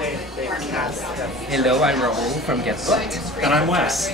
Hello, I'm Raul from Get Booked. And I'm Wes.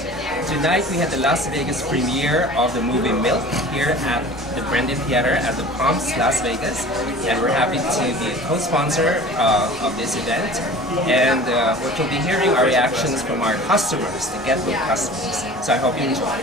Tonight we had the Las Vegas premiere of the movie Milk here at the Brendan Theater at the Palms, Las Vegas. And we're happy to be a co-sponsor of this event. And what you'll be hearing are reactions from our customers, the Get Booked customers. So I hope you enjoy.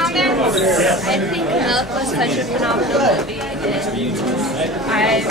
I think Milk was such a phenomenal movie. I'm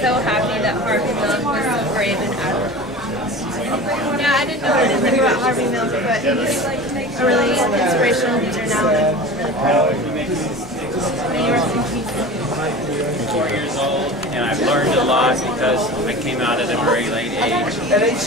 so happy that Harvey Milk was so brave and admirable. Yeah, I didn't know anything about Harvey Milk, but he's a really inspirational leader now. May you rest in peace. 4 years old, and I've learned a lot because I came out at a very late age.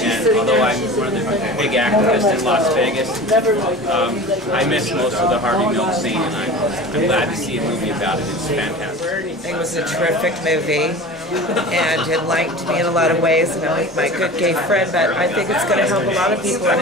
And although I'm one of the big activists in Las Vegas, I miss most of the Harvey Milk scene, and I'm glad to see a movie about it. It's fantastic. It was a terrific movie, and enlightened me in a lot of ways. You know, my good gay friend, but I think it's going to help a lot of people, and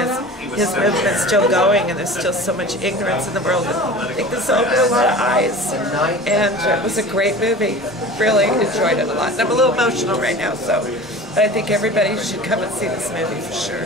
his movement's still going, and there's still so much ignorance in the world. I think this opened a lot of eyes, and it was a great movie. Really enjoyed it a lot. And I'm a little emotional right now, but I think everybody should come and see this movie for sure.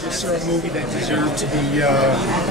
This is a movie that deserved to be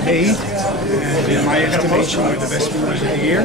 made, and in my estimation, one of the best movies of the year.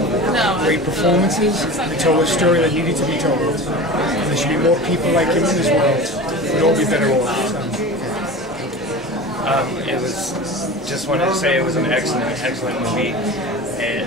Great performances, they told a story that needed to be told. There should be more people like him in this world. We'd all be better off. It was, just wanted to say it was an excellent movie. It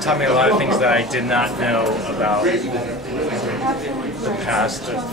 taught me a lot of things that I did not know about the past of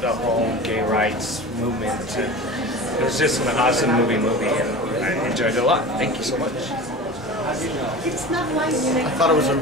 the whole gay rights movement. It was just an awesome movie, and I enjoyed it a lot. Thank you so much. I thought it was a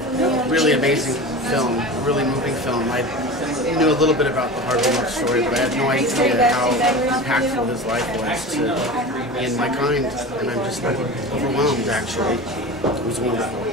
really amazing film, a really moving film. I knew a little bit about the Harvey Milk story, but I had no idea how impactful his life was to me and my kind, and I'm just overwhelmed, actually. It was wonderful.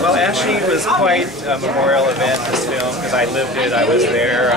Well, actually, it was quite a memorial event, this film, because I lived it. I was there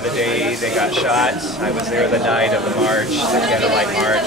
the day they got shot. I was there the night of the march, the Candlelight March.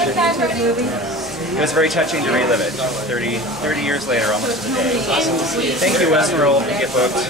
It was very touching to relive it, 30 years later, almost to the day. Awesome. Thank you, Wes, for all Get Booked.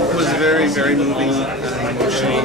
It was very, very moving and emotional.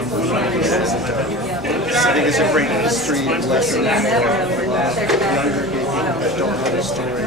I think it's a great history lesson for younger gay people that don't know the story.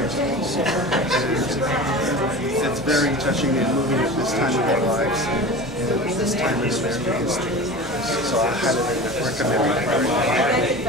And it's very touching and moving at this time of our lives and this time in American history. So I highly recommend it.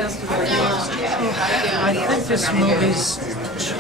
I think this movie's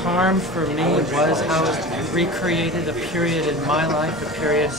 charm for me was how it recreated a period in my life, a period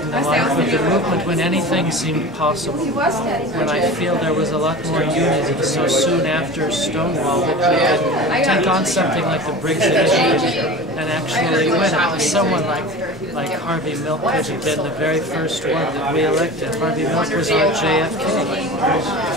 in the life of the movement when anything seemed possible, when I feel there was a lot more unity so soon after Stonewall that we could take on something like the Briggs Initiative and actually win it. Someone like Harvey Milk could have been the very first one that we elected. Harvey Milk was our JFK,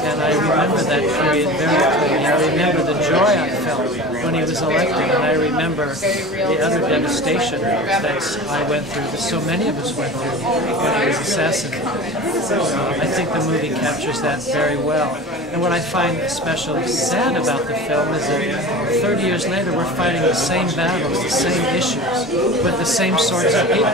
and I remember that period very clearly. I remember the joy I felt when he was elected, and I remember the utter devastation that I went through, that so many of us went through when he was assassinated. I think the movie captures that very well. And what I find especially sad about the film is that 30 years later we're fighting the same battles, the same issues, with the same sorts of people.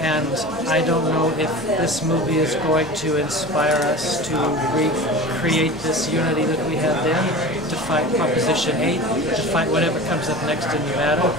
And I don't know if this movie is going to inspire us to recreate this unity that we had then, to fight Proposition 8, to fight whatever comes up next in Nevada, or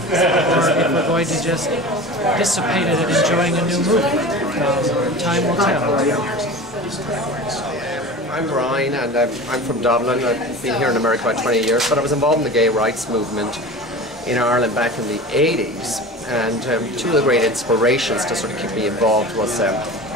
if we're going to just dissipate it and enjoying a new movie. Time will tell. I'm Brian, and I'm from Dublin. I've been here in America about 20 years, but I was involved in the gay rights movement in Ireland back in the 80s. And two of the great inspirations to sort of keep me involved was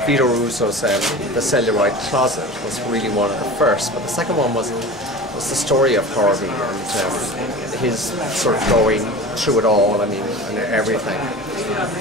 Vito Russo's The Celluloid Closet was really one of the first, but the second one was the story of Harvey and his sort of going through it all, I mean, and everything.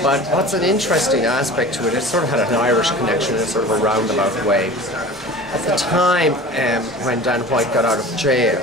But what's an interesting aspect to it, it sort of had an Irish connection in a sort of a roundabout way. At the time when Dan White got out of jail,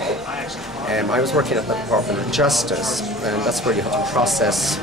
I was working at the Department of Justice, and that's where you have to process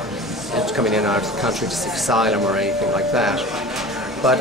coming in and out of the country to seek asylum or anything like that. But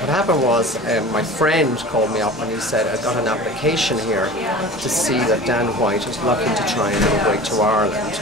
what happened was my friend called me up and he said, "I got an application here to see that Dan White is looking to try and immigrate to Ireland."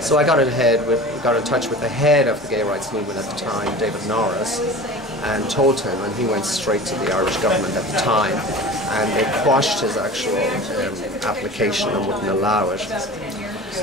So I got in touch with the head of the gay rights movement at the time, David Norris, and told him, and he went straight to the Irish government at the time, and they quashed his actual application and wouldn't allow it.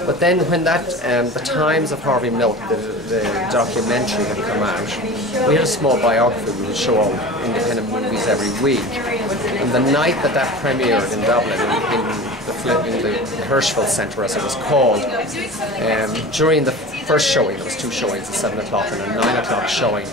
But then when the Times of Harvey Milk, the documentary had come out, we had a small biography. We would show all independent movies every week. And the night that premiered in Dublin, in the Hirschfeld Centre as it was called, during the first showing, there was 2 showings, a 7 o'clock and a 9 o'clock showing,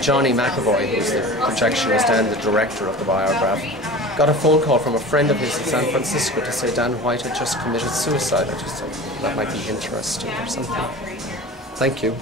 Johnny McAvoy, who's the projectionist and the director of the Biograph, got a phone call from a friend of his in San Francisco to say Dan White had just committed suicide. I just thought that might be interesting or something. Thank you.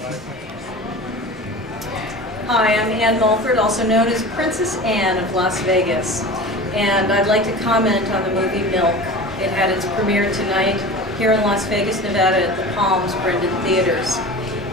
Hi, I'm Ann Mulford, also known as Princess Anne of Las Vegas. And I'd like to comment on the movie Milk. It had its premiere tonight here in Las Vegas, Nevada at the Palms Brendan Theaters.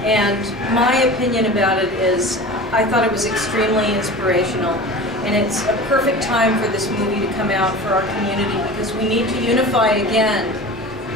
And my opinion about it is I thought it was extremely inspirational. And it's a perfect time for this movie to come out for our community because we need to unify again.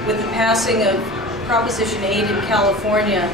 With the passing of Proposition 8 in California,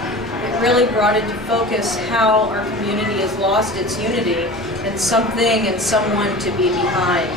it really brought into focus how our community has lost its unity and something and someone to be behind.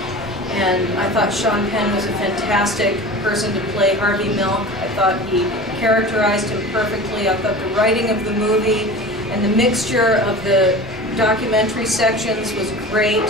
And I thought Sean Penn was a fantastic person to play Harvey Milk. I thought he characterized him perfectly. I thought the writing of the movie and the mixture of the documentary sections was great.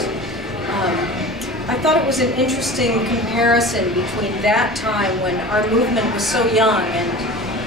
I thought it was an interesting comparison between that time when our movement was so young, and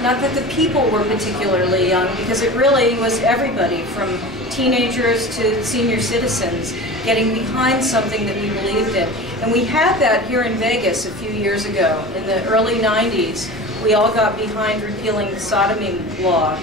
not that the people were particularly young, because it really was everybody from teenagers to senior citizens getting behind something that we believed in. And we had that here in Vegas a few years ago. In the early 90s, we all got behind repealing the sodomy law.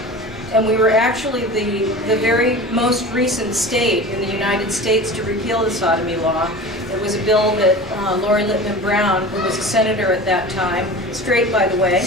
And we were actually the very most recent state in the United States to repeal the sodomy law. It was a bill that Lori Littman Brown, who was a senator at that time, straight by the way,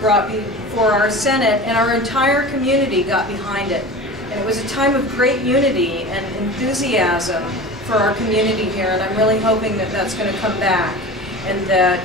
brought before our Senate, and our entire community got behind it. And it was a time of great unity and enthusiasm for our community here, and I'm really hoping that that's going to come back, and that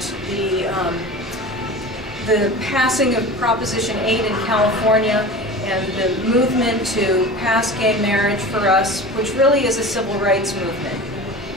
the passing of Proposition 8 in California and the movement to pass gay marriage for us, which really is a civil rights movement.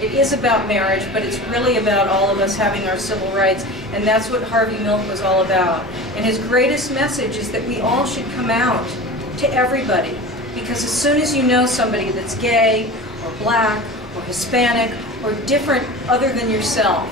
It is about marriage, but it's really about all of us having our civil rights, and that's what Harvey Milk was all about. And his greatest message is that we all should come out to everybody, because as soon as you know somebody that's gay or black or Hispanic or different other than yourself,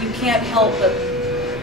you can't help but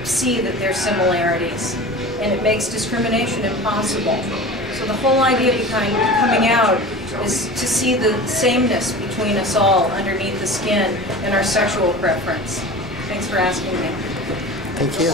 see that there's similarities, and it makes discrimination impossible. So the whole idea behind coming out is to see the sameness between us all underneath the skin and our sexual preference. Thanks for asking me. Thank you.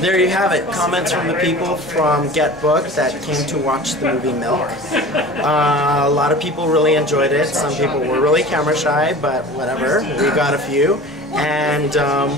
There you have it. Comments from the people from Get Booked that came to watch the movie Milk. A lot of people really enjoyed it. Some people were really camera shy, but whatever. We got a few. And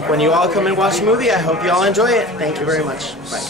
when you all come and watch the movie, I hope you all enjoy it. Thank you very much. Bye.